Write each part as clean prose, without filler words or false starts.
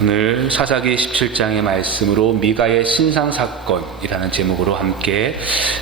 오늘 사사기 17장의 말씀으로 미가의 신상사건이라는 제목으로 함께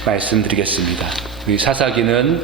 말씀드리겠습니다. 이 사사기는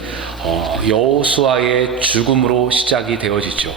여호수아의 죽음으로 시작이 되어지죠.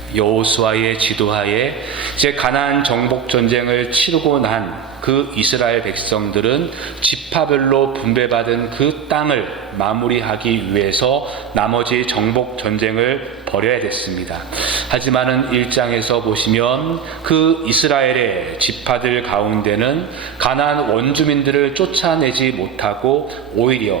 여호수아의 지도하에 이제 가나안 정복 전쟁을 치르고 난 그 이스라엘 백성들은 지파별로 분배받은 그 땅을 마무리하기 위해서 나머지 정복 전쟁을 벌여야 됐습니다. 하지만은 1장에서 보시면 그 이스라엘의 지파들 가운데는 가나안 원주민들을 쫓아내지 못하고 오히려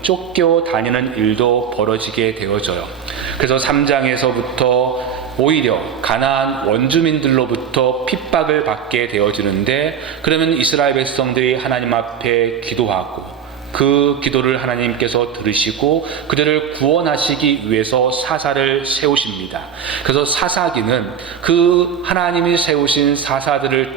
쫓겨다니는 일도 벌어지게 되어져요. 그래서 3장에서부터 오히려 가나안 원주민들로부터 핍박을 받게 되어지는데, 그러면 이스라엘 백성들이 하나님 앞에 기도하고 그 기도를 하나님께서 들으시고 그들을 구원하시기 위해서 사사를 세우십니다. 그래서 사사기는 그 하나님이 세우신 사사들을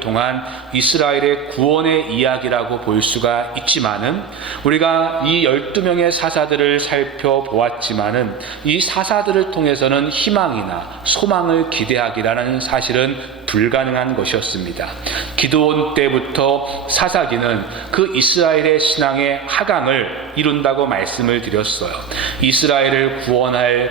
통한 이스라엘의 구원의 이야기라고 볼 수가 있지만은, 우리가 이 12명의 사사들을 살펴보았지만은 이 사사들을 통해서는 희망이나 소망을 기대하기라는 사실은 불가능한 것이었습니다. 기드온 때부터 사사기는 그 이스라엘의 신앙의 하강을 이룬다고 말씀을 드렸어요. 이스라엘을 구원할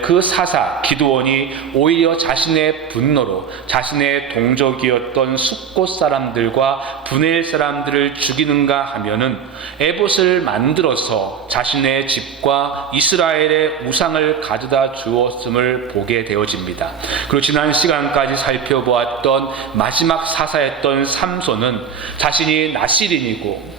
그 사사 기드온이 오히려 자신의 분노로 자신의 동족이었던 숫곳 사람들과 브넬 사람들을 죽이는가 하면은 에봇을 만들어서 자신의 집과 이스라엘의 우상을 가져다 주었음을 보게 되어집니다. 그리고 지난 시간까지 살펴보았던 마지막 사사였던 삼손은 자신이 나실인이고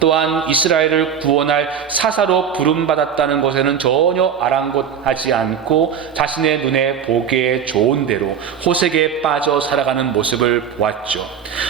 또한 이스라엘을 구원할 사사로 부름받았다는 것에는 전혀 아랑곳하지 않고 자신의 눈에 보기에 좋은 대로 호색에 빠져 살아가는 모습을 보았죠.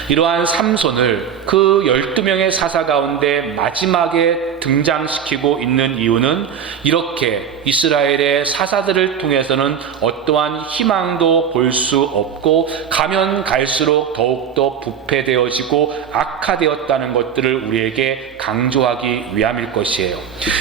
이러한 삼손을 그 12명의 사사 가운데 마지막에 등장시키고 있는 이유는 이렇게 이스라엘의 사사들을 통해서는 어떠한 희망도 볼 수 없고 가면 갈수록 더욱더 부패되어지고 악화되었다는 것들을 우리에게 강조하기 위함일 것이에요.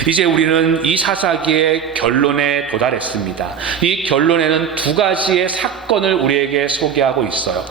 이제 우리는 이 사사기의 결론에 도달했습니다. 이 결론에는 두 가지의 사건을 우리에게 소개하고 있어요.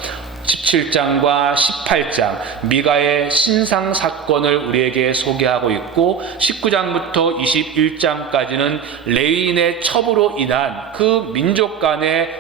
17장과 18장 미가의 신상 사건을 우리에게 소개하고 있고, 19장부터 21장까지는 레위인의 첩으로 인한 그 민족 간의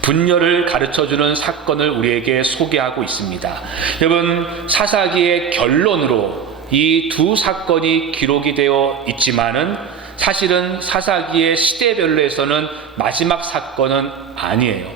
분열을 가르쳐주는 사건을 우리에게 소개하고 있습니다. 여러분, 사사기의 결론으로 이 두 사건이 기록이 되어 있지만은 사실은 사사기의 시대별로에서는 마지막 사건은 아니에요.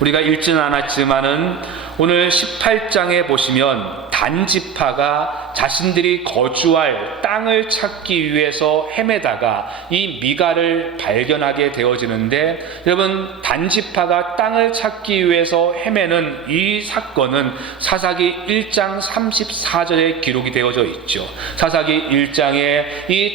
우리가 읽지는 않았지만은 오늘 18장에 보시면 단지파가 자신들이 거주할 땅을 찾기 위해서 헤매다가 이 미가를 발견하게 되어지는데, 여러분, 단지파가 땅을 찾기 위해서 헤매는 이 사건은 사사기 1장 34절에 기록이 되어져 있죠. 사사기 1장에 이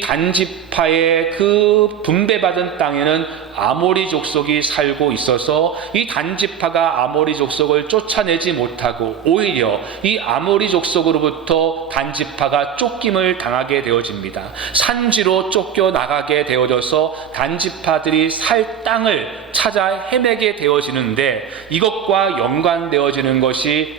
단지파의 그 분배받은 땅에는 아모리 족속이 살고 있어서 이 단지파가 아모리 족속을 쫓아내지 못하고 오히려 이 아모리 족속으로부터 단지파가 쫓김을 당하게 되어집니다. 산지로 쫓겨나가게 되어져서 단지파들이 살 땅을 찾아 헤매게 되어지는데, 이것과 연관되어지는 것이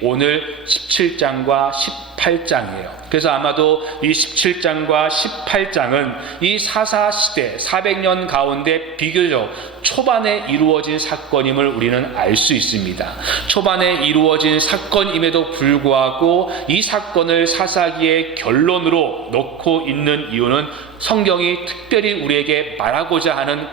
오늘 17장과 18장이에요. 그래서 아마도 이 17장과 18장은 이 사사시대 400년 가운데 비교적 초반에 이루어진 사건임을 우리는 알 수 있습니다. 초반에 이루어진 사건임에도 불구하고 이 사건을 사사기의 결론으로 놓고 있는 이유는 성경이 특별히 우리에게 말하고자 하는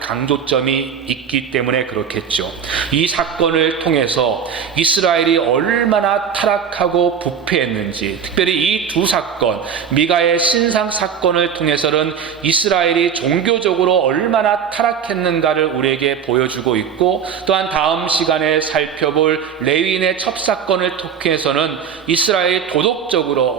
강조점이 있기 때문에 그렇겠죠. 이 사건을 통해서 이스라엘이 얼마나 타락하고 부패했는지, 특별히 이 두 사건, 미가의 신상 사건을 통해서는 이스라엘이 종교적으로 얼마나 타락했는가를 우리에게 보여주고 있고, 또한 다음 시간에 살펴볼 레위인의 첩사건을 통해서는 이스라엘이 도덕적으로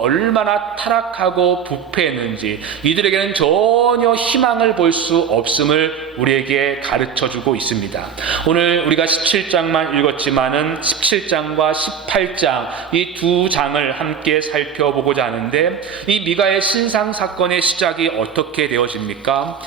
얼마나 타락하고 부패했는지, 이들에게는 전혀 희망을 볼 수 없음을 우리에게 가르쳐주고 있습니다. 오늘 우리가 17장만 읽었지만은 17장과 18장 이 두 장을 함께 살펴보고자 하는데, 이 미가의 신상 사건의 시작이 어떻게 되어집니까?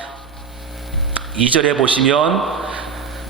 2절에 보시면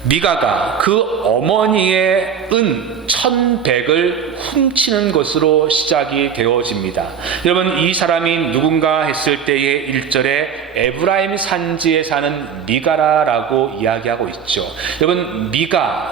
미가가 그 어머니의 은 1,100을 훔치는 것으로 시작이 되어집니다. 여러분, 이 사람이 누군가 했을 때의 1절에 에브라임 산지에 사는 미가라라고 이야기하고 있죠. 여러분,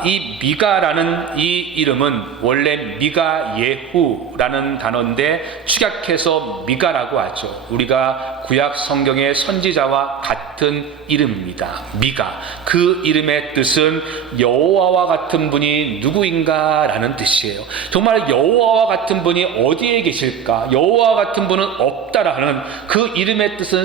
이 미가라는 이 이름은 원래 미가 예후라는 단어인데 축약해서 미가라고 하죠. 우리가 구약 성경의 선지자와 같은 이름입니다. 미가. 그 이름의 뜻은 여호와와 같은 분이 누구인가 라는 뜻이에요. 정말 여호와와 같은 분이 어디에 계실까? 여호와와 같은 분은 없다라는 그 이름의 뜻은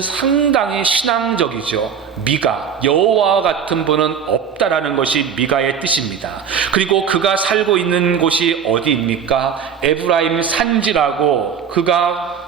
상당히 신앙적이죠. 미가, 여호와와 같은 분은 없다라는 것이 미가의 뜻입니다. 그리고 그가 살고 있는 곳이 어디입니까? 에브라임 산지라고 그가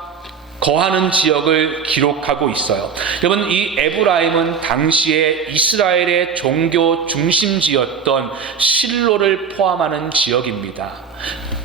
거하는 지역을 기록하고 있어요. 여러분, 이 에브라임은 당시에 이스라엘의 종교 중심지였던 실로를 포함하는 지역입니다.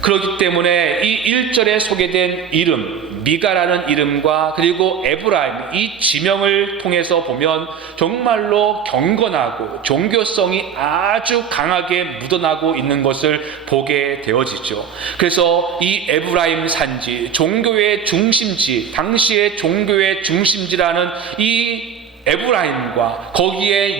그렇기 때문에 이 1절에 소개된 이름, 미가라는 이름과 그리고 에브라임, 이 지명을 통해서 보면 정말로 경건하고 종교성이 아주 강하게 묻어나고 있는 것을 보게 되어지죠. 그래서 이 에브라임 산지, 종교의 중심지, 당시의 종교의 중심지라는 이 에브라임과 거기에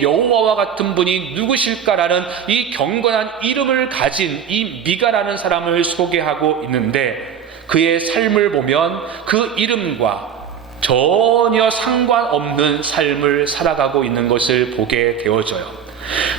여호와와 같은 분이 누구실까라는 이 경건한 이름을 가진 이 미가라는 사람을 소개하고 있는데, 그의 삶을 보면 그 이름과 전혀 상관없는 삶을 살아가고 있는 것을 보게 되어져요.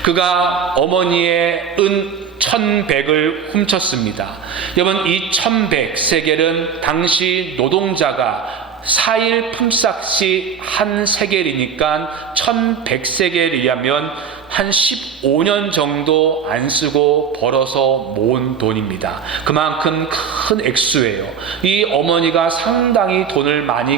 그가 어머니의 은 1,100을 훔쳤습니다. 여러분, 이 1,100 세겔은 당시 노동자가 4일 품삯이 한 세겔이니까 1,100세겔이라면 한 15년 정도 안 쓰고 벌어서 모은 돈입니다. 그만큼 큰 액수예요. 이 어머니가 상당히 돈을 많이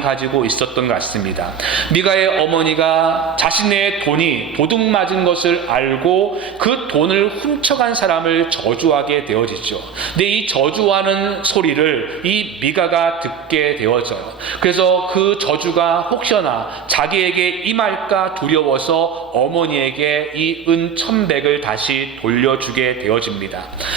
가지고 있었던 것 같습니다. 미가의 어머니가 자신의 돈이 도둑 맞은 것을 알고 그 돈을 훔쳐간 사람을 저주하게 되어지죠. 근데 이 저주하는 소리를 이 미가가 듣게 되어져요. 그래서 그 저주가 혹여나 자기에게 임할까 두려워서 어머니에게 이 은 1,100을 다시 돌려주게 되어집니다.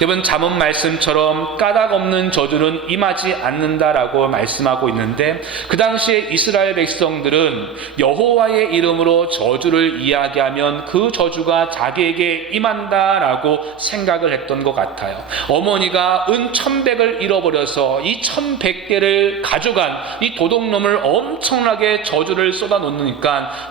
여러분, 잠언 말씀처럼 까닭 없는 저주는 임하지 않는다라고 말씀하고 있는데, 그 당시에 이스라엘 백성들은 여호와의 이름으로 저주를 이야기하면 그 저주가 자기에게 임한다라고 생각을 했던 것 같아요. 어머니가 은 1,100을 잃어버려서 이 1,100개를 가져간 이 도둑놈을 엄청나게 저주를 쏟아놓으니까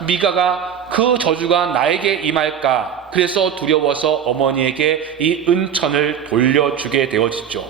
미가가 그 저주가 나에게 임할까, 그래서 두려워서 어머니에게 이 은천을 돌려주게 되어지죠.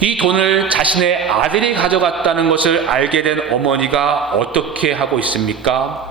이 돈을 자신의 아들이 가져갔다는 것을 알게 된 어머니가 어떻게 하고 있습니까?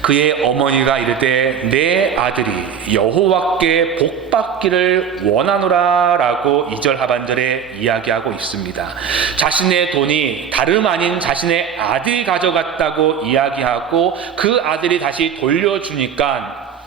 그의 어머니가 이르되 내 아들이 여호와께 복받기를 원하노라 라고 2절 하반절에 이야기하고 있습니다. 자신의 돈이 다름 아닌 자신의 아들이 가져갔다고 이야기하고 그 아들이 다시 돌려주니까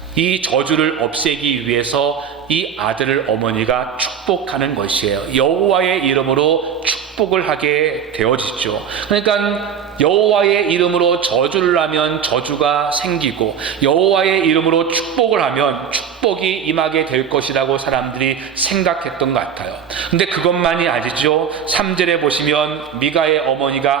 이 저주를 없애기 위해서 이 아들을 어머니가 축복하는 것이에요. 여호와의 이름으로 축복을 하게 되어지죠. 그러니까 여호와의 이름으로 저주를 하면 저주가 생기고 여호와의 이름으로 축복을 하면 축복이 임하게 될 것이라고 사람들이 생각했던 것 같아요. 근데 그것만이 아니죠. 3절에 보시면 미가의 어머니가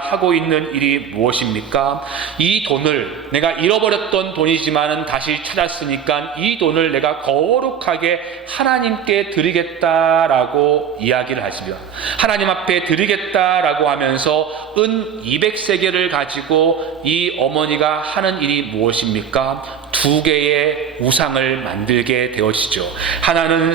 하고 있는 일이 무엇입니까? 이 돈을, 내가 잃어버렸던 돈이지만은 다시 찾았으니까 이 돈을 내가 거룩하게 하나님께 드리겠다라고 이야기를 하시며, 하나님 앞에 드리겠다라고 하면서 은 200세겔을 가지고 이 어머니가 하는 일이 무엇입니까? 2개의 우상을 만들게 되어지죠. 하나는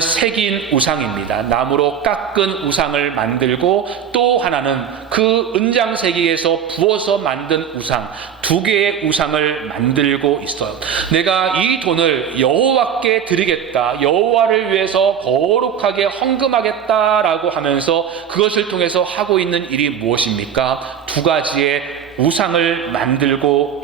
새긴 우상입니다. 나무로 깎은 우상을 만들고, 또 하나는 그 은장세기에서 부어서 만든 우상, 2개의 우상을 만들고 있어요. 내가 이 돈을 여호와께 드리겠다, 여호와를 위해서 거룩하게 헌금하겠다라고 하면서 그것을 통해서 하고 있는 일이 무엇입니까? 2가지의 우상을 만들고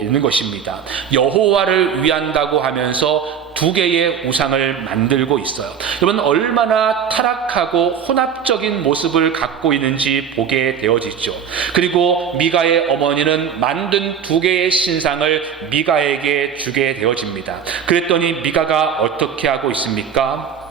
있는 것입니다. 여호와를 위한다고 하면서 2개의 우상을 만들고 있어요. 여러분, 얼마나 타락하고 혼합적인 모습을 갖고 있는지 보게 되어지죠. 그리고 미가의 어머니는 만든 2개의 신상을 미가에게 주게 되어집니다. 그랬더니 미가가 어떻게 하고 있습니까?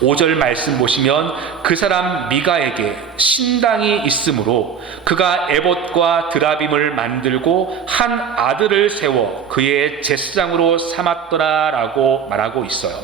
5절 말씀 보시면 그 사람 미가에게 신당이 있으므로 그가 에봇과 드라빔을 만들고 한 아들을 세워 그의 제사장으로 삼았더라 라고 말하고 있어요.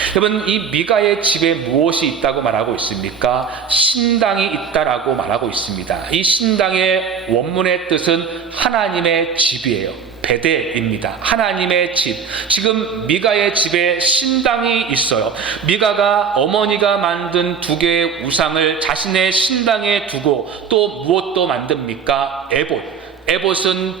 여러분, 이 미가의 집에 무엇이 있다고 말하고 있습니까? 신당이 있다라고 말하고 있습니다. 이 신당의 원문의 뜻은 하나님의 집이에요. 베델입니다. 하나님의 집. 지금 미가의 집에 신당이 있어요. 미가가 어머니가 만든 2개의 우상을 자신의 신당에 두고 또 무엇도 만듭니까? 에봇. 에봇은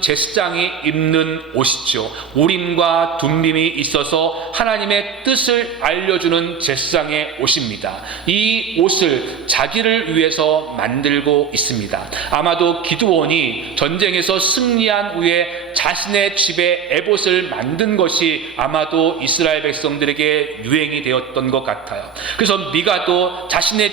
제사장이 입는 옷이죠. 우림과 둠밈이 있어서 하나님의 뜻을 알려주는 제사장의 옷입니다. 이 옷을 자기를 위해서 만들고 있습니다. 아마도 기드온이 전쟁에서 승리한 후에 자신의 집에 에봇을 만든 것이 아마도 이스라엘 백성들에게 유행이 되었던 것 같아요. 그래서 미가도 자신의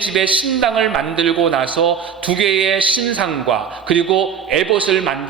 집에 신당을 만들고 나서 2개의 신상과 그리고 에봇을 만들고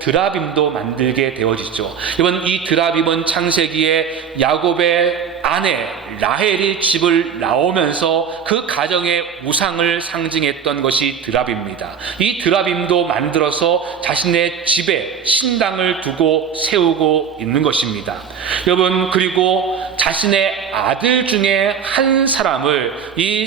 드라빔도 만들게 되어지죠. 이번 이 드라빔은 창세기에 야곱의 아내 라헬이 집을 나오면서 그 가정의 우상을 상징했던 것이 드라빔입니다. 이 드라빔도 만들어서 자신의 집에 신당을 두고 세우고 있는 것입니다. 여러분, 그리고 자신의 아들 중에 한 사람을 이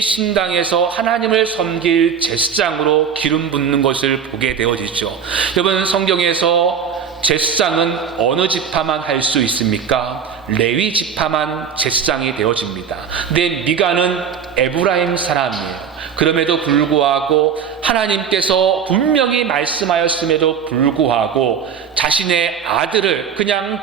신당에서 하나님을 섬길 제사장으로 기름 붓는 것을 보게 되어지죠. 여러분, 성경에서 제사장은 어느 지파만 할 수 있습니까? 레위 지파만 제사장이 되어집니다. 근데 미가는 에브라임 사람이에요. 그럼에도 불구하고 하나님께서 분명히 말씀하였음에도 불구하고 자신의 아들을 그냥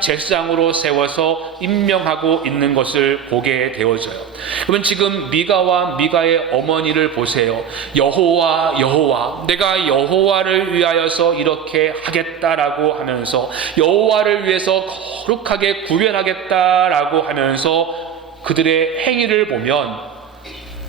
제사장으로 세워서 임명하고 있는 것을 보게 되어져요. 그러면 지금 미가와 미가의 어머니를 보세요. 여호와 여호와, 내가 여호와를 위하여서 이렇게 하겠다라고 하면서, 여호와를 위해서 거룩하게 구별하겠다라고 하면서 그들의 행위를 보면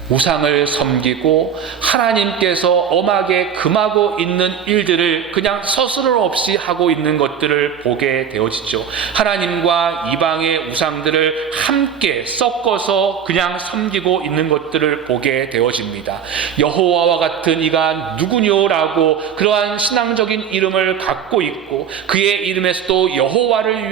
우상을 섬기고 하나님께서 엄하게 금하고 있는 일들을 그냥 서스럼 없이 하고 있는 것들을 보게 되어지죠. 하나님과 이방의 우상들을 함께 섞어서 그냥 섬기고 있는 것들을 보게 되어집니다. 여호와와 같은 이가 누구뇨라고 그러한 신앙적인 이름을 갖고 있고, 그의 이름에서도 여호와를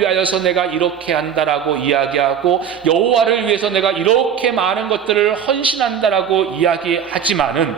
위하여서 내가 이렇게 한다라고 이야기하고, 여호와를 위해서 내가 이렇게 많은 것들을 헌신한다 라고 이야기하지만은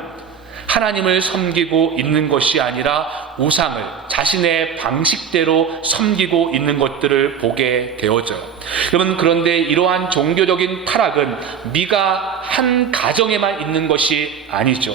하나님을 섬기고 있는 것이 아니라 우상을 자신의 방식대로 섬기고 있는 것들을 보게 되어져요. 여러분, 그런데 이러한 종교적인 타락은 미가 한 가정에만 있는 것이 아니죠.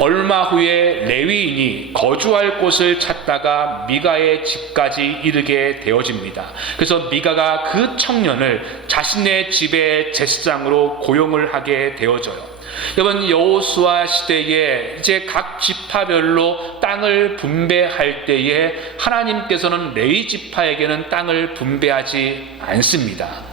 얼마 후에 레위인이 거주할 곳을 찾다가 미가의 집까지 이르게 되어집니다. 그래서 미가가 그 청년을 자신의 집의 제사장으로 고용을 하게 되어져요. 여러분, 여호수아 시대에 이제 각 지파별로 땅을 분배할 때에 하나님께서는 레위 지파에게는 땅을 분배하지 않습니다.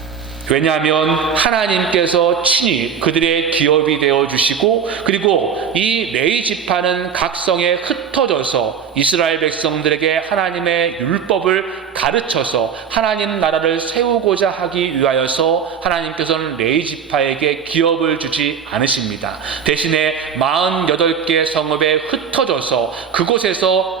왜냐하면 하나님께서 친히 그들의 기업이 되어주시고, 그리고 이 레위 지파는 각 성에 흩어져서 이스라엘 백성들에게 하나님의 율법을 가르쳐서 하나님 나라를 세우고자 하기 위하여서 하나님께서는 레위 지파에게 기업을 주지 않으십니다. 대신에 48개 성읍에 흩어져서 그곳에서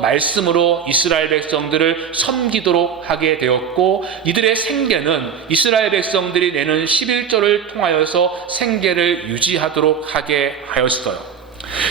말씀으로 이스라엘 백성들을 섬기도록 하게 되었고, 이들의 생계는 이스라엘 백성들이 내는 11조를 통하여서 생계를 유지하도록 하게 하였어요.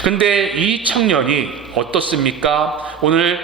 근데 이 청년이 어떻습니까? 오늘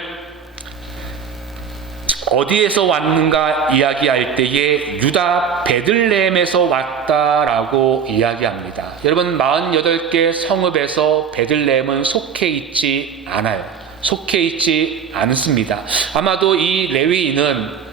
어디에서 왔는가 이야기할 때에 유다 베들레헴에서 왔다라고 이야기합니다. 여러분, 48개 성읍에서 베들레헴은 속해 있지 않아요. 속해 있지 않습니다. 아마도 이 레위인은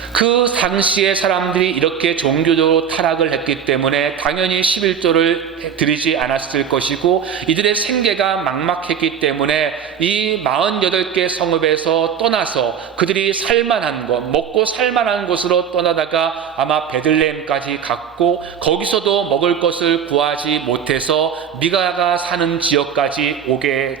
그 당시의 사람들이 이렇게 종교적으로 타락을 했기 때문에 당연히 11조를 드리지 않았을 것이고, 이들의 생계가 막막했기 때문에 이 48개 성읍에서 떠나서 그들이 살만한 것, 먹고 살만한 곳으로 떠나다가 아마 베들레헴까지 갔고, 거기서도 먹을 것을 구하지 못해서 미가가 사는 지역까지 오게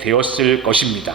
되었을 것입니다.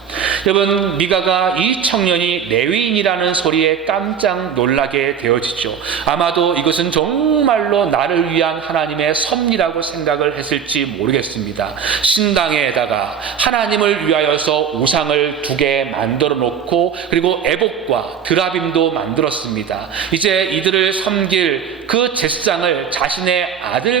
여러분, 미가가 이 청년이 레위인이라는 소리에 깜짝 놀라게 되어지죠. 아마도 이것은 정말로 나를 위한 하나님의 섭리라고 생각을 했을지 모르겠습니다. 신당에다가 하나님을 위하여서 우상을 2개 만들어 놓고, 그리고 에봇과 드라빔도 만들었습니다. 이제 이들을 섬길 그 제사장을 자신의 아들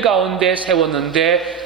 가운데 세웠는데,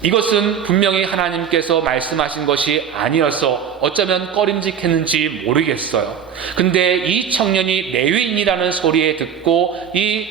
이것은 분명히 하나님께서 말씀하신 것이 아니어서 어쩌면 꺼림직했는지 모르겠어요. 근데 이 청년이 레위인이라는 소리에 듣고 이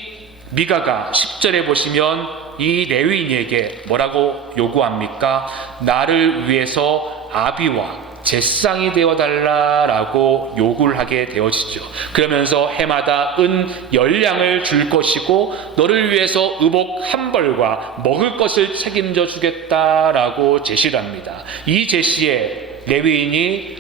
미가가 10절에 보시면 이 레위인에게 뭐라고 요구합니까? 나를 위해서 아비와 제사장이 되어달라라고 요구를 하게 되어지죠. 그러면서 해마다 은 10냥을 줄 것이고 너를 위해서 의복 1벌과 먹을 것을 책임져 주겠다라고 제시를 합니다. 이 제시에 레위인이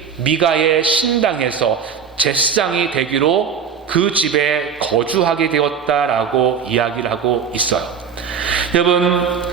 미가의 신당에서 제사장이 되기로 그 집에 거주하게 되었다라고 이야기를 하고 있어요. 여러분,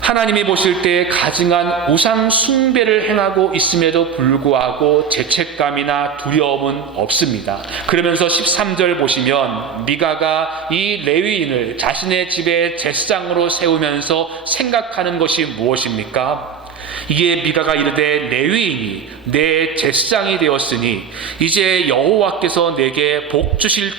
하나님이 보실 때 가증한 우상 숭배를 행하고 있음에도 불구하고 죄책감이나 두려움은 없습니다. 그러면서 13절 보시면 미가가 이 레위인을 자신의 집에 제사장으로 세우면서 생각하는 것이 무엇입니까? 이에 미가가 이르되 레위인이 내 제사장이 되었으니 이제 여호와께서 내게 복 주실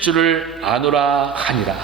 줄을 아노라 하니라.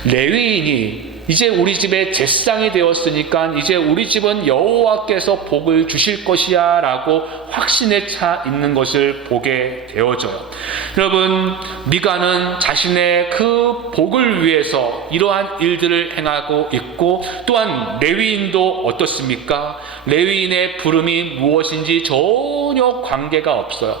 레위인이 이제 우리 집에 제사장이 되었으니까 이제 우리 집은 여호와께서 복을 주실 것이야 라고 확신에 차 있는 것을 보게 되어져요. 여러분, 미가는 자신의 그 복을 위해서 이러한 일들을 행하고 있고, 또한 레위인도 어떻습니까? 레위인의 부름이 무엇인지 전혀 관계가 없어요.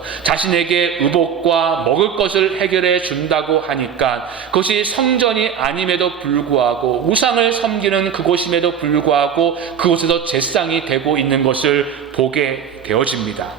자신에게 의복과 먹을 것을 해결해 준다고 하니까 그것이 성전이 아님에도 불구하고 우상을 섬기는 그곳임에도 불구하고 그곳에서 제사장이 되고 있는 것을 보게 되어집니다.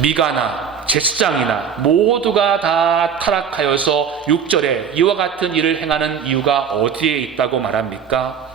미가나 제사장이나 모두가 다 타락하여서 6절에 이와 같은 일을 행하는 이유가 어디에 있다고 말합니까?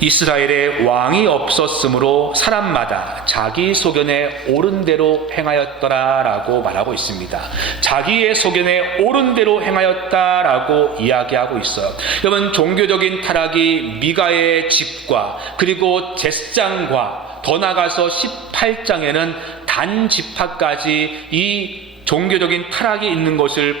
이스라엘에 왕이 없었으므로 사람마다 자기 소견에 옳은 대로 행하였더라라고 말하고 있습니다. 자기의 소견에 옳은 대로 행하였다라고 이야기하고 있어요. 여러분, 종교적인 타락이 미가의 집과 그리고 제사장과 더 나아가서 18장에는 단 지파까지 이 종교적인 타락이 있는 것을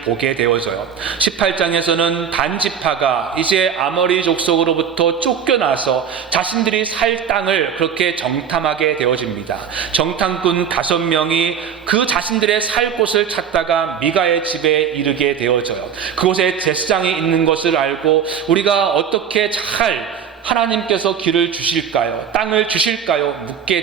보게 되어져요. 18장에서는 단지파가 이제 아모리 족속으로부터 쫓겨나서 자신들이 살 땅을 그렇게 정탐하게 되어집니다. 정탐꾼 5명이 그 자신들의 살 곳을 찾다가 미가의 집에 이르게 되어져요. 그곳에 제사장이 있는 것을 알고 우리가 어떻게 잘 하나님께서 길을 주실까요? 땅을 주실까요? 묻게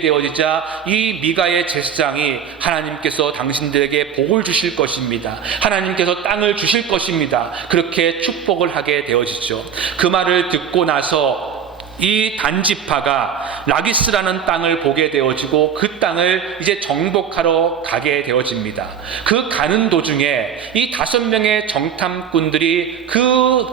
되어지자 이 미가의 제사장이 하나님께서 당신들에게 복을 주실 것입니다. 하나님께서 땅을 주실 것입니다. 그렇게 축복을 하게 되어지죠. 그 말을 듣고 나서 이 단지파가 라기스라는 땅을 보게 되어지고 그 땅을 이제 정복하러 가게 되어집니다. 그 가는 도중에 이 5명의 정탐꾼들이 그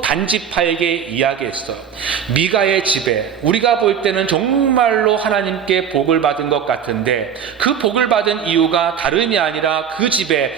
단지파에게 이야기했어요. 미가의 집에 우리가 볼 때는 정말로 하나님께 복을 받은 것 같은데 그 복을 받은 이유가 다름이 아니라 그 집에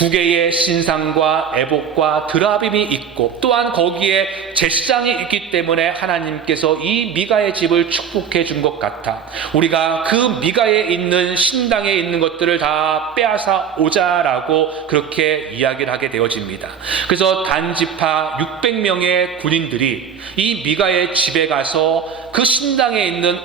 2개의 신상과 에봇과 드라빔이 있고 또한 거기에 제사장이 있기 때문에 하나님께서 이 미가의 집을 축복해 준 것 같아. 우리가 그 미가에 있는 신당에 있는 것들을 다 빼앗아 오자라고 그렇게 이야기를 하게 되어집니다. 그래서 단지파 600명의 군인들이 이 미가의 집에 가서 그 신당에 있는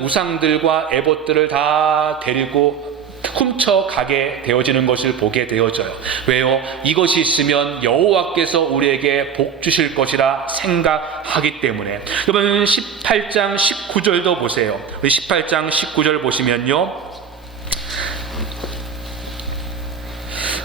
우상들과 에봇들을 다 데리고 훔쳐가게 되어지는 것을 보게 되어져요. 왜요? 이것이 있으면 여호와께서 우리에게 복 주실 것이라 생각하기 때문에. 여러분 18장 19절도 보세요. 18장 19절 보시면요,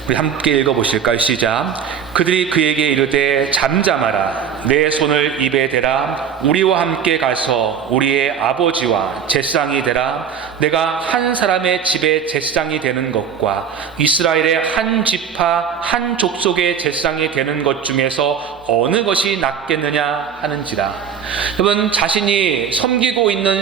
우리 함께 읽어보실까요? 시작. 그들이 그에게 이르되 잠잠하라. 내 손을 입에 대라. 우리와 함께 가서 우리의 아버지와 제사장이 되라. 내가 한 사람의 집에 제사장이 되는 것과 이스라엘의 한 지파 한 족속의 제사장이 되는 것 중에서 어느 것이 낫겠느냐 하는지라. 여러분, 자신이 섬기고 있는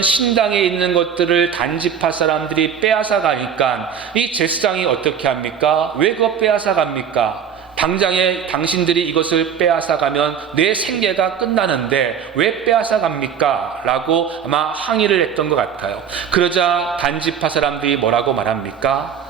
신당에 있는 것들을 단지파 사람들이 빼앗아 가니까 이 제사장이 어떻게 합니까? 왜 그거 빼앗아 갑니까? 당장에 당신들이 이것을 빼앗아 가면 내 생계가 끝나는데 왜 빼앗아 갑니까? 라고 아마 항의를 했던 것 같아요. 그러자 단지파 사람들이 뭐라고 말합니까?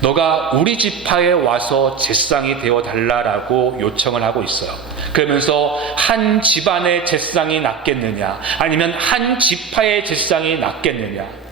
너가 우리 지파에 와서 제사장이 되어 달라라고 요청을 하고 있어요. 그러면서 한 집안의 제사장이 낫겠느냐, 아니면 한 지파의 제사장이 낫겠느냐,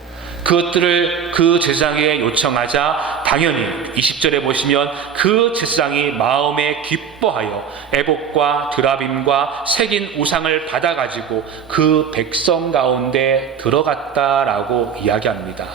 그것들을 그 제사장에게 요청하자 당연히 20절에 보시면 그 제사장이 마음에 기뻐하여 에봇과 드라빔과 새긴 우상을 받아가지고 그 백성 가운데 들어갔다라고 이야기합니다.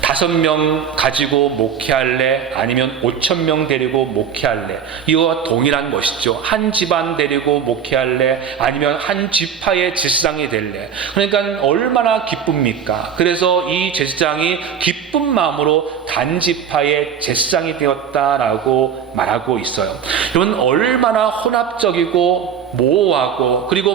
5명 가지고 목회할래? 아니면 5,000명 데리고 목회할래? 이와 동일한 것이죠. 한 집안 데리고 목회할래? 아니면 한 지파의 제사장이 될래? 그러니까 얼마나 기쁩니까? 그래서 이 제사장이 기쁜 마음으로 단지파의 제사장이 되었다라고 말하고 있어요. 여러분, 얼마나 혼합적이고 모호하고 그리고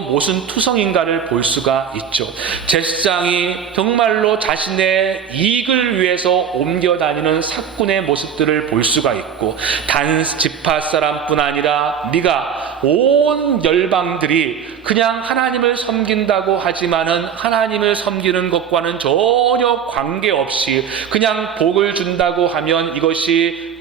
모순투성인가를 볼 수가 있죠. 제사장이 정말로 자신의 이익을 위해서 옮겨 다니는 사꾼의 모습들을 볼 수가 있고, 단지파 사람뿐 아니라 네가 온 열방들이 그냥 하나님을 섬긴다고 하지만은 하나님을 섬기는 것과는 전혀 관계없이 그냥 복을 준다고 하면 이것이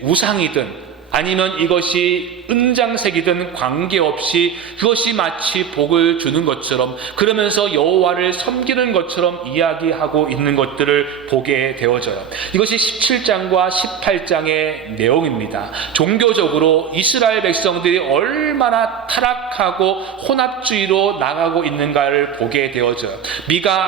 우상이든 아니면 이것이 은장색이든 관계없이 그것이 마치 복을 주는 것처럼, 그러면서 여호와를 섬기는 것처럼 이야기하고 있는 것들을 보게 되어져요. 이것이 17장과 18장의 내용입니다. 종교적으로 이스라엘 백성들이 얼마나 타락하고 혼합주의로 나가고 있는가를 보게 되어져요. 미가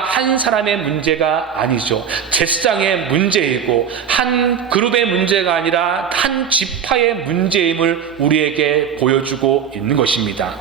한 사람의 문제가 아니죠. 제사장의 문제이고 한 그룹의 문제가 아니라 한 지파의 문제임을 우리에게 보여주고 있는 것입니다.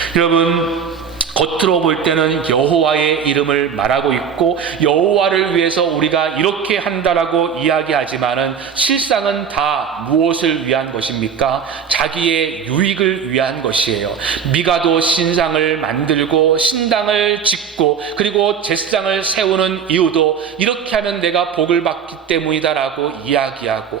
여러분, 겉으로 볼 때는 여호와의 이름을 말하고 있고 여호와를 위해서 우리가 이렇게 한다라고 이야기하지만은 실상은 다 무엇을 위한 것입니까? 자기의 유익을 위한 것이에요. 미가도 신상을 만들고 신당을 짓고 그리고 제사장을 세우는 이유도 이렇게 하면 내가 복을 받기 때문이다라고 이야기하고,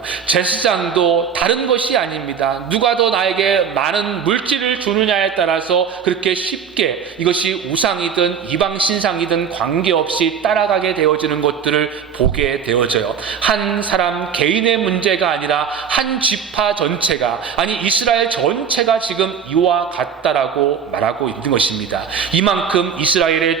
제사장도 다른 것이 아닙니다. 누가 더 나에게 많은 물질을 주느냐에 따라서 그렇게 쉽게 이것이 우상이든 이방 신상이든 관계없이 따라가게 되어지는 것들을 보게 되어져요. 한 사람 개인의 문제가 아니라 한 지파 전체가, 아니 이스라엘 전체가 지금 이와 같다라고 말하고 있는 것입니다. 이만큼 이스라엘의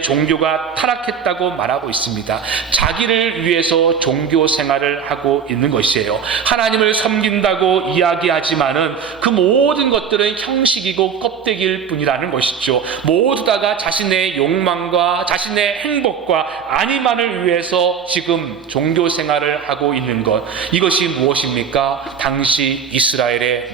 종교가 타락했다고 말하고 있습니다. 자기를 위해서 종교 생활을 하고 있는 것이에요. 하나님을 섬긴다고 이야기하지만은 그 모든 것들은 형식이고 껍데기일 뿐이라는 것이죠. 모두 다가 자신의 욕망과 자신의 행복과 안위만을 위해서 지금 종교 생활을 하고 있는 것, 이것이 무엇입니까? 당시 이스라엘의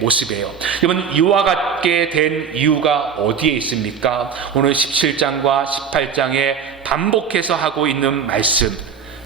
모습이에요. 여러분, 이와 같게 된 이유가 어디에 있습니까? 오늘 17장과 18장에 반복해서 하고 있는 말씀,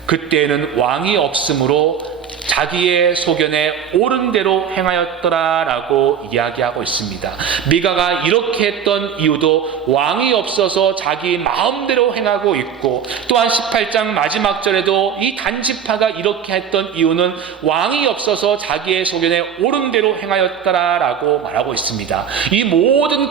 그때는 왕이 없으므로 자기의 소견에 옳은 대로 행하였더라라고 이야기하고 있습니다. 미가가 이렇게 했던 이유도 왕이 없어서 자기 마음대로 행하고 있고, 또한 18장 마지막 절에도 이 단지파가 이렇게 했던 이유는 왕이 없어서 자기의 소견에 옳은 대로 행하였더라라고 말하고 있습니다. 이 모든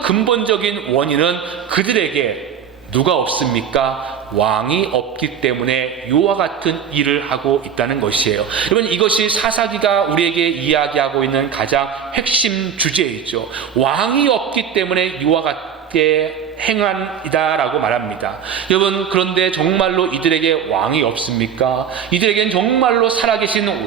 근본적인 원인은 그들에게 누가 없습니까? 왕이 없기 때문에 이와 같은 일을 하고 있다는 것이에요. 여러분, 이것이 사사기가 우리에게 이야기하고 있는 가장 핵심 주제이죠. 왕이 없기 때문에 이와 같게 행한이다라고 말합니다. 여러분, 그런데 정말로 이들에게 왕이 없습니까? 이들에겐 정말로 살아계신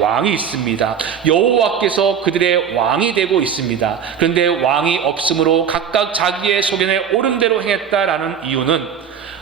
왕이 있습니다. 여호와께서 그들의 왕이 되고 있습니다. 그런데 왕이 없으므로 각각 자기의 소견에 옳은 대로 행했다라는 이유는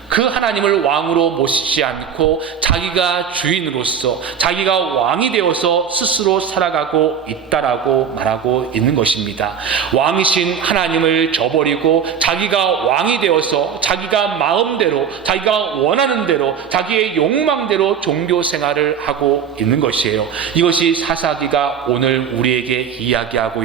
그 하나님을 왕으로 모시지 않고 자기가 주인으로서 자기가 왕이 되어서 스스로 살아가고 있다라고 말하고 있는 것입니다. 왕이신 하나님을 저버리고 자기가 왕이 되어서 자기가 마음대로 자기가 원하는 대로 자기의 욕망대로 종교 생활을 하고 있는 것이에요. 이것이 사사기가 오늘 우리에게 이야기하고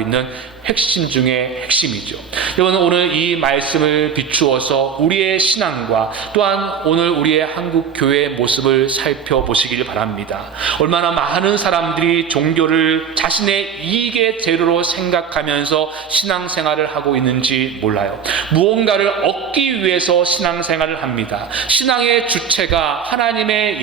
있는 핵심 중에 핵심이죠. 여러분, 오늘 이 말씀을 비추어서 우리의 신앙과 또한 오늘 우리의 한국 교회의 모습을 살펴보시길 바랍니다. 얼마나 많은 사람들이 종교를 자신의 이익의 재료로 생각하면서 신앙생활을 하고 있는지 몰라요. 무언가를 얻기 위해서 신앙생활을 합니다. 신앙의 주체가 하나님의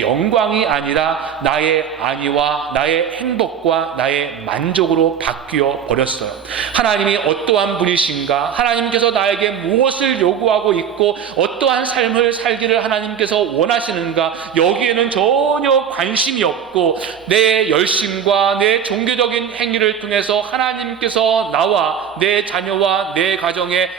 영광이 아니라 나의 안위와 나의 행복과 나의 만족으로 바뀌어 버렸어요. 하나님이 어떠한 분이신가, 하나님께서 나에게 무엇을 요구하고 있고 어떠한 삶을 살기를 하나님께서 원하시는가, 여기에는 전혀 관심이 없고 내 열심과 내 종교적인 행위를 통해서 하나님께서 나와 내 자녀와 내 가정에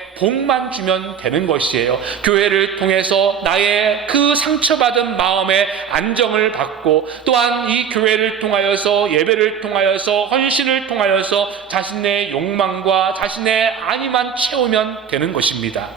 복만 주면 되는 것이에요. 교회를 통해서 나의 그 상처받은 마음에 안정을 받고 또한 이 교회를 통하여서 예배를 통하여서 헌신을 통하여서 자신의 욕망과 자신의 안위만 채우면 되는 것입니다.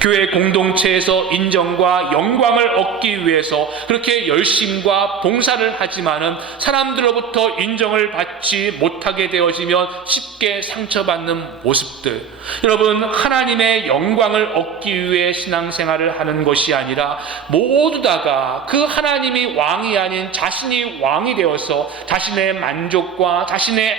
교회 공동체에서 인정과 영광을 얻기 위해서 그렇게 열심과 봉사를 하지만은 사람들로부터 인정을 받지 못하게 되어지면 쉽게 상처받는 모습들. 여러분, 하나님의 영광을 얻기 위해 신앙생활을 하는 것이 아니라 모두 다가 그 하나님이 왕이 아닌 자신이 왕이 되어서 자신의 만족과 자신의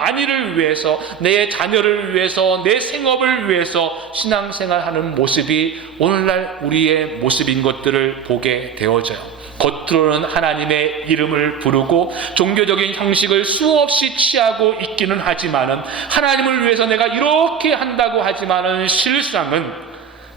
안위를 위해서 내 자녀를 위해서 내 생업을 위해서 신앙생활하는 모습이 오늘날 우리의 모습인 것들을 보게 되어져요. 겉으로는 하나님의 이름을 부르고 종교적인 형식을 수없이 취하고 있기는 하지만은 하나님을 위해서 내가 이렇게 한다고 하지만은 실상은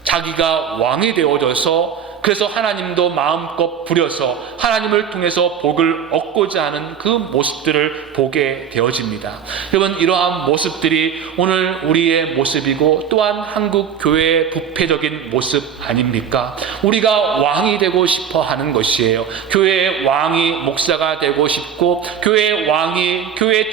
자기가 왕이 되어져서 그래서 하나님도 마음껏 부려서 하나님을 통해서 복을 얻고자 하는 그 모습들을 보게 되어집니다. 여러분, 이러한 모습들이 오늘 우리의 모습이고 또한 한국 교회의 부패적인 모습 아닙니까? 우리가 왕이 되고 싶어 하는 것이에요. 교회의 왕이 목사가 되고 싶고 교회의 왕이 교회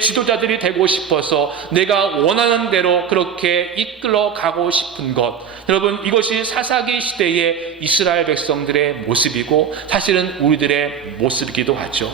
지도자들이 되고 싶어서 내가 원하는 대로 그렇게 이끌어 가고 싶은 것. 여러분, 이것이 사사기 시대의 이스라엘 백성들의 모습이고 사실은 우리들의 모습이기도 하죠.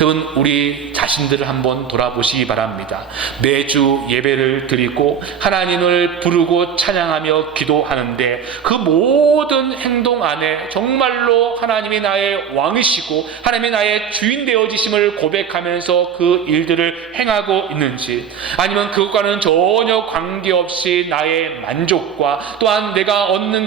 여러분, 우리 자신들을 한번 돌아보시기 바랍니다. 매주 예배를 드리고 하나님을 부르고 찬양하며 기도하는데 그 모든 행동 안에 정말로 하나님이 나의 왕이시고 하나님이 나의 주인 되어지심을 고백하면서 그 일들을 행하고 있는지, 아니면 그것과는 전혀 관계없이 나의 만족과 또한 내가 얻는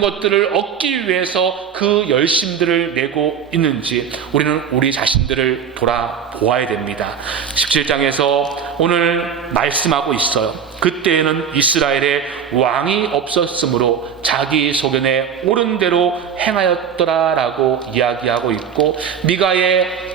것들을 얻기 위해서 그 열심들을 내고 있는지 우리는 우리 자신들을 돌아보아야 됩니다. 17장에서 오늘 말씀하고 있어요. 그때에는 이스라엘에 왕이 없었으므로 자기 소견에 옳은 대로 행하였더라라고 이야기하고 있고, 미가의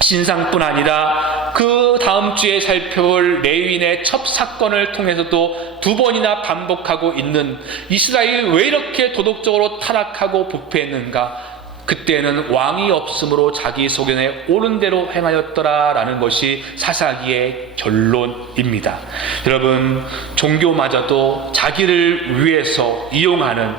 신상뿐 아니라 그 다음 주에 살펴볼 레위인의 첩 사건을 통해서도 두 번이나 반복하고 있는 이스라엘이 왜 이렇게 도덕적으로 타락하고 부패했는가? 그때는 왕이 없으므로 자기 소견에 옳은 대로 행하였더라라는 것이 사사기의 결론입니다. 여러분, 종교마저도 자기를 위해서 이용하는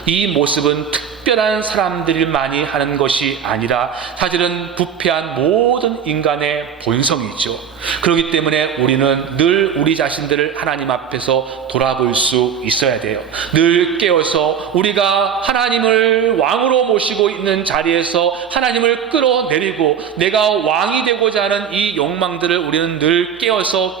이 모습은 특별한 사람들만이 하는 것이 아니라 사실은 부패한 모든 인간의 본성이죠. 그렇기 때문에 우리는 늘 우리 자신들을 하나님 앞에서 돌아볼 수 있어야 돼요. 늘 깨어서 우리가 하나님을 왕으로 모시고 있는 자리에서 하나님을 끌어내리고 내가 왕이 되고자 하는 이 욕망들을 우리는 늘 깨어서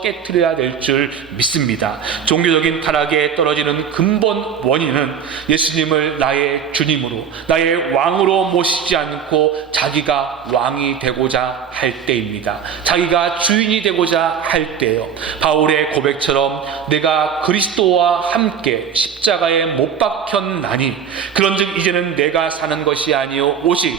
깨트려야 될 줄 믿습니다. 종교적인 타락에 떨어지는 근본 원인은 예수님을 나의 주님으로 나의 왕으로 모시지 않고 자기가 왕이 되고자 할 때입니다. 자기가 주인이 되고자 할 때요. 바울의 고백처럼 내가 그리스도와 함께 십자가에 못 박혔나니 그런즉 이제는 내가 사는 것이 아니요 오직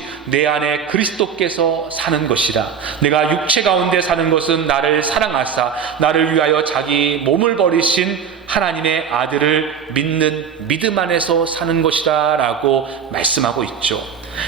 내 안에 그리스도께서 사는 것이라. 내가 육체 가운데 사는 것은 나를 사랑하사 나를 위하여 자기 몸을 버리신 하나님의 아들을 믿는 믿음 안에서 사는 것이다 라고 말씀하고 있죠.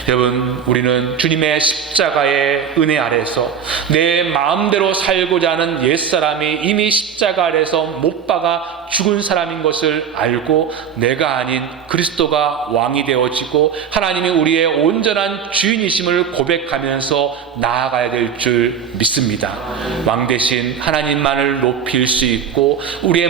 여러분, 우리는 주님의 십자가의 은혜 아래서 내 마음대로 살고자 하는 옛사람이 이미 십자가 아래서 못 박아 죽은 사람인 것을 알고 내가 아닌 그리스도가 왕이 되어지고 하나님이 우리의 온전한 주인이심을 고백하면서 나아가야 될 줄 믿습니다. 왕 대신 하나님만을 높일 수 있고 우리의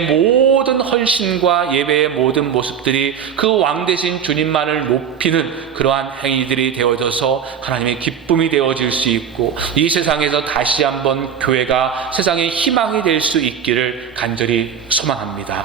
모든 헌신과 예배의 모든 모습들이 그 왕 대신 주님만을 높이는 그러한 행위들이 되어져서 하나님의 기쁨이 되어질 수 있고 이 세상에서 다시 한번 교회가 세상의 희망이 될 수 있기를 간절히 소망합니다.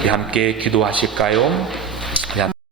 우리 함께 기도하실까요?